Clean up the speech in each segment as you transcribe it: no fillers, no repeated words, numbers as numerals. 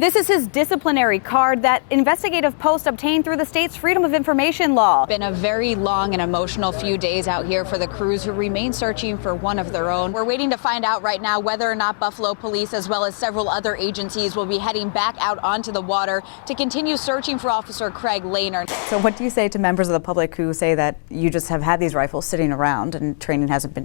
This is his disciplinary card that investigative Post obtained through the state's Freedom of Information law. Been a very long and emotional few days out here for the crews who remain searching for one of their own. We're waiting to find out right now whether or not Buffalo Police, as well as several other agencies, will be heading back out onto the water to continue searching for Officer Craig Lehner. So what do you say to members of the public who say that you just have had these rifles sitting around and training hasn't been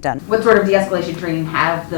done? What sort of de-escalation training have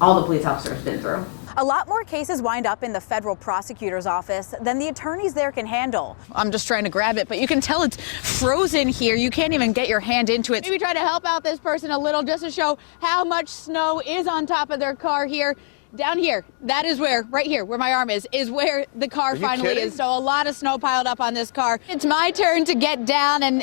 all the police officers been through? A lot more cases wind up in the federal prosecutor's office than the attorneys there can handle. I'm just trying to grab it, but you can tell it's frozen here. You can't even get your hand into it. Maybe try to help out this person a little just to show how much snow is on top of their car here. Down here, that is where, right here, where my arm is where the car finally is. So a lot of snow piled up on this car. It's my turn to get down and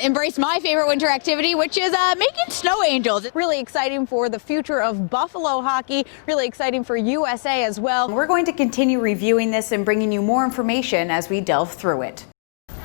embrace my favorite winter activity, which is making snow angels. It's really exciting for the future of Buffalo hockey, really exciting for USA as well. We're going to continue reviewing this and bringing you more information as we delve through it.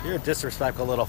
You're a disrespectful little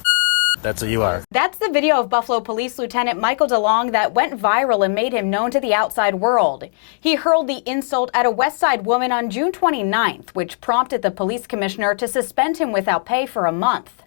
That's what you are. That's the video of Buffalo Police Lieutenant Michael DeLong that went viral and made him known to the outside world. He hurled the insult at a West Side woman on June 29th, which prompted the police commissioner to suspend him without pay for a month.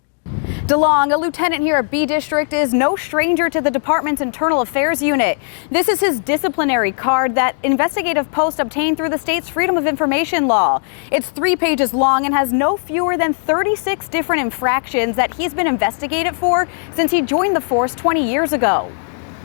DeLong, a lieutenant here at B District, is no stranger to the department's internal affairs unit. This is his disciplinary card that investigative Post obtained through the state's Freedom of Information law. It's 3 pages long and has no fewer than 36 different infractions that he's been investigated for since he joined the force 20 years ago.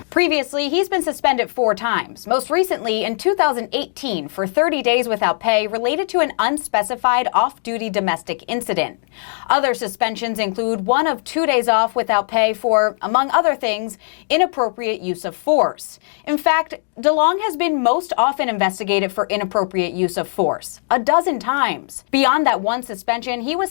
Previously, he's been suspended 4 times, most recently in 2018 for 30 days without pay related to an unspecified off-duty domestic incident. Other suspensions include one of 2 days off without pay for, among other things, inappropriate use of force. In fact, DeLong has been most often investigated for inappropriate use of force, 12 times. Beyond that one suspension, he was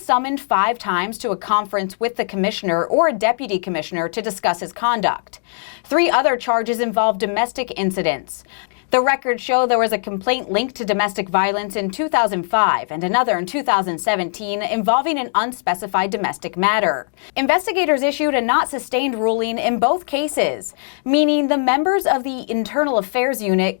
summoned 5 times to a conference with the commissioner or a deputy commissioner to discuss his conduct. 3 other charges involve domestic incidents. The records show there was a complaint linked to domestic violence in 2005 and another in 2017 involving an unspecified domestic matter. Investigators issued a not sustained ruling in both cases, meaning the members of the Internal Affairs Unit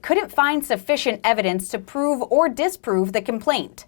couldn't find sufficient evidence to prove or disprove the complaint.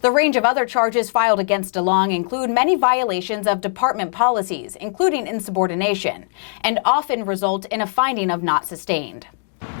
The range of other charges filed against DeLong include many violations of department policies, including insubordination, and often result in a finding of not sustained.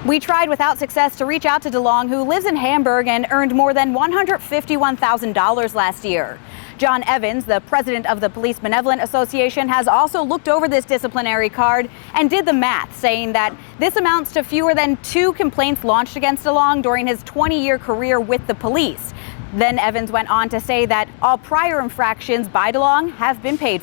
We tried without success to reach out to DeLong, who lives in Hamburg and earned more than $151,000 last year. John Evans, the president of the Police Benevolent Association, has also looked over this disciplinary card and did the math, saying that this amounts to fewer than 2 complaints launched against DeLong during his 20-year career with the police. Then Evans went on to say that all prior infractions by DeLong have been paid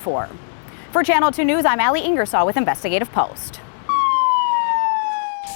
for. For Channel 2 News, I'm Ingersoll with Investigative Post.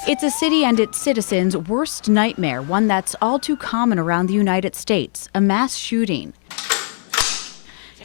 It's a city and its citizens' worst nightmare, one that's all too common around the United States, a mass shooting.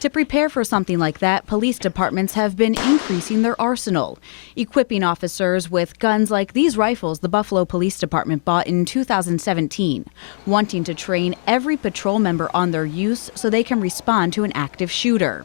To prepare for something like that, police departments have been increasing their arsenal, equipping officers with guns like these rifles the Buffalo Police Department bought in 2017, wanting to train every patrol member on their use so they can respond to an active shooter.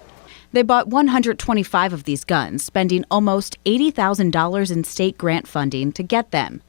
They bought 125 of these guns, spending almost $80,000 in state grant funding to get them.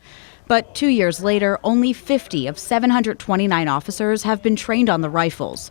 But 2 years later, only 50 of 729 officers have been trained on the rifles.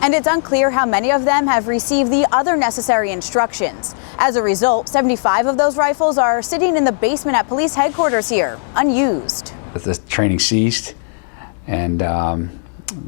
And it's unclear how many of them have received the other necessary instructions. As a result, 75 of those rifles are sitting in the basement at police headquarters here, unused. The training ceased, and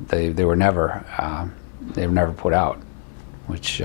they were never put out, which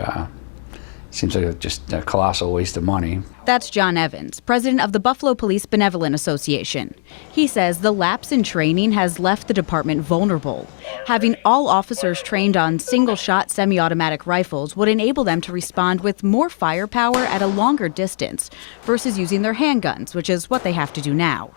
seems like just a colossal waste of money. That's John Evans, president of the Buffalo Police Benevolent Association. He says the lapse in training has left the department vulnerable. Having all officers trained on single-shot semi-automatic rifles would enable them to respond with more firepower at a longer distance versus using their handguns, which is what they have to do now.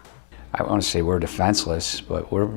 I want to say we're defenseless, but we're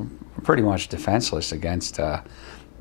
pretty much defenseless against a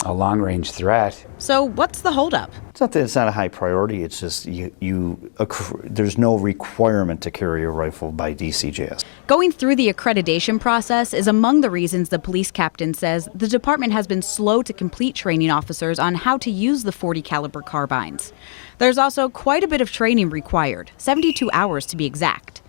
long-range threat. So what's the holdup? It's not that it's not a high priority, it's just there's no requirement to carry a rifle by DCJS. Going through the accreditation process is among the reasons the police captain says the department has been slow to complete training officers on how to use the .40 caliber carbines. There's also quite a bit of training required, 72 hours to be exact.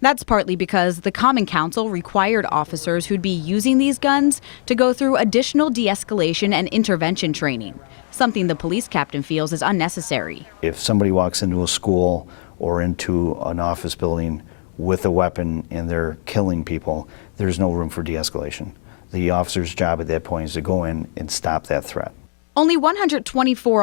That's partly because the Common Council required officers who'd be using these guns to go through additional de-escalation and intervention training, something the police captain feels is unnecessary. If somebody walks into a school or into an office building with a weapon and they're killing people, there's no room for de-escalation. The officer's job at that point is to go in and stop that threat. Only 124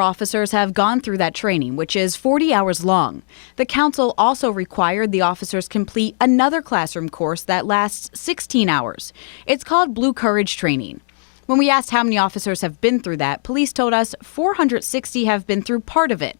officers have gone through that training, which is 40 hours long. The council also required the officers complete another classroom course that lasts 16 hours. It's called Blue Courage Training. When we asked how many officers have been through that, police told us 460 have been through part of it.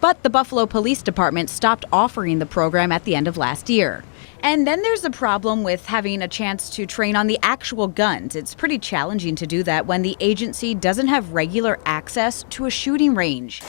But the Buffalo Police Department stopped offering the program at the end of last year. And then there's the problem with having a chance to train on the actual guns. It's pretty challenging to do that when the agency doesn't have regular access to a shooting range.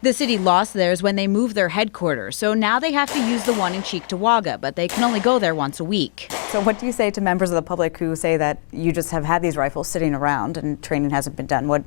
The city lost theirs when they moved their headquarters, so now they have to use the one in Cheektowaga, but they can only go there once a week. So what do you say to members of the public who say that you just have had these rifles sitting around and training hasn't been done? What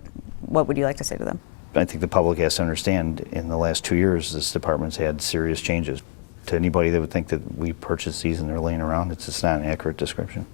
would you like to say to them? I think the public has to understand in the last 2 years, this department's had serious changes. To anybody that would think that we purchased these and they're laying around, it's just not an accurate description.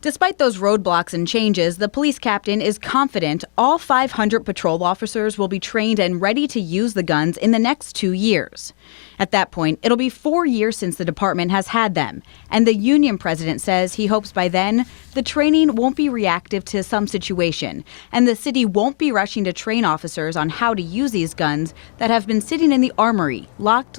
Despite those roadblocks and changes, the police captain is confident all 500 patrol officers will be trained and ready to use the guns in the next 2 years. At that point, it'll be 4 years since the department has had them, and the union president says he hopes by then the training won't be reactive to some situation, and the city won't be rushing to train officers on how to use these guns that have been sitting in the armory, locked,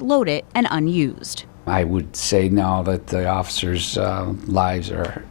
loaded, and unused. I would say now that the officers' lives are,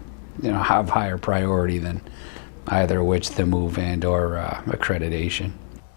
have higher priority than either which the move and or accreditation.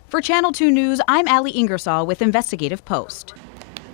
For Channel 2 News, I'm Allie Ingersoll with Investigative Post.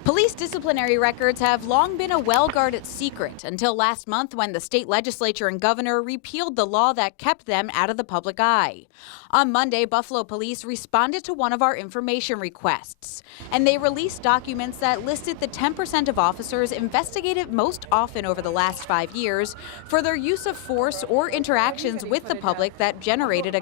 Police disciplinary records have long been a well-guarded secret until last month when the state legislature and governor repealed the law that kept them out of the public eye. On Monday, Buffalo police responded to one of our information requests, and they released documents that listed the 10% of officers investigated most often over the last 5 years for their use of force or interactions with the public that generated a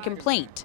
complaint.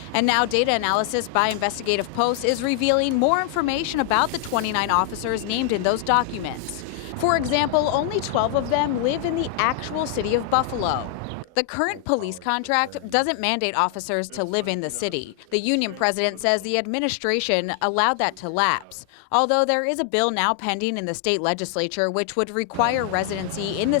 And now data analysis by Investigative Post is revealing more information about the 29 officers named in those documents. For example, only 12 of them live in the actual city of Buffalo. The current police contract doesn't mandate officers to live in the city. The union president says the administration allowed that to lapse, although there is a bill now pending in the state legislature which would require residency in the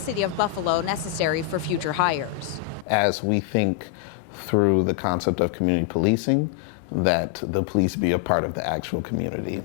city of Buffalo necessary for future hires. As we think through the concept of community policing, that the police be a part of the actual community.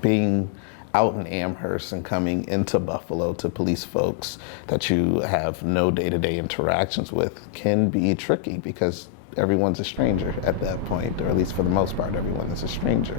Being out in Amherst and coming into Buffalo to police folks that you have no day-to-day interactions with can be tricky because everyone's a stranger at that point, or at least for the most part, everyone is a stranger.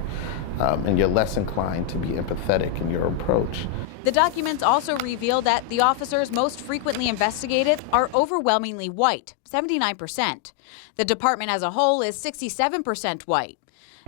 And you're less inclined to be empathetic in your approach. The documents also reveal that the officers most frequently investigated are overwhelmingly white, 79%. The department as a whole is 67% white.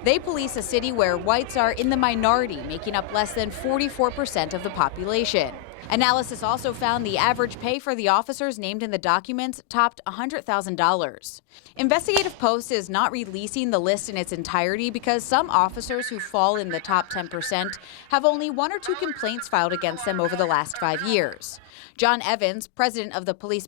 They police a city where whites are in the minority, making up less than 44% of the population. Analysis also found the average pay for the officers named in the documents topped $100,000. Investigative Post is not releasing the list in its entirety because some officers who fall in the top 10% have only 1 or 2 complaints filed against them over the last 5 years. John Evans, president of the Police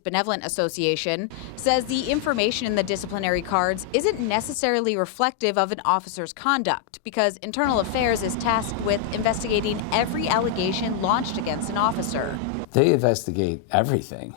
Benevolent Association, says the information in the disciplinary cards isn't necessarily reflective of an officer's conduct because Internal Affairs is tasked with investigating every allegation launched against an officer. They investigate everything.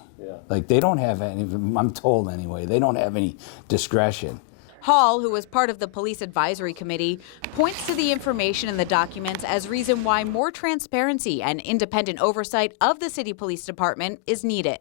Like they don't have any, I'm told anyway, they don't have any discretion. Hall, who was part of the Police Advisory Committee, points to the information in the documents as reason why more transparency and independent oversight of the City Police Department is needed.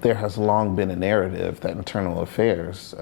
There has long been a narrative that Internal Affairs,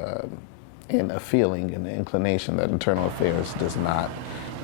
and a feeling and the inclination that Internal Affairs does not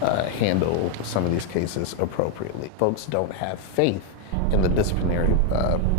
handle some of these cases appropriately. Folks don't have faith in the disciplinary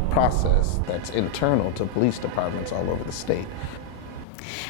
process that's internal to police departments all over the state.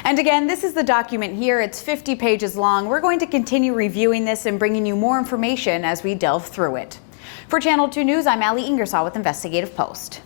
And again, this is the document here. It's 50 pages long. We're going to continue reviewing this and bringing you more information as we delve through it. For Channel 2 News, I'm Allie Ingersoll with Investigative Post.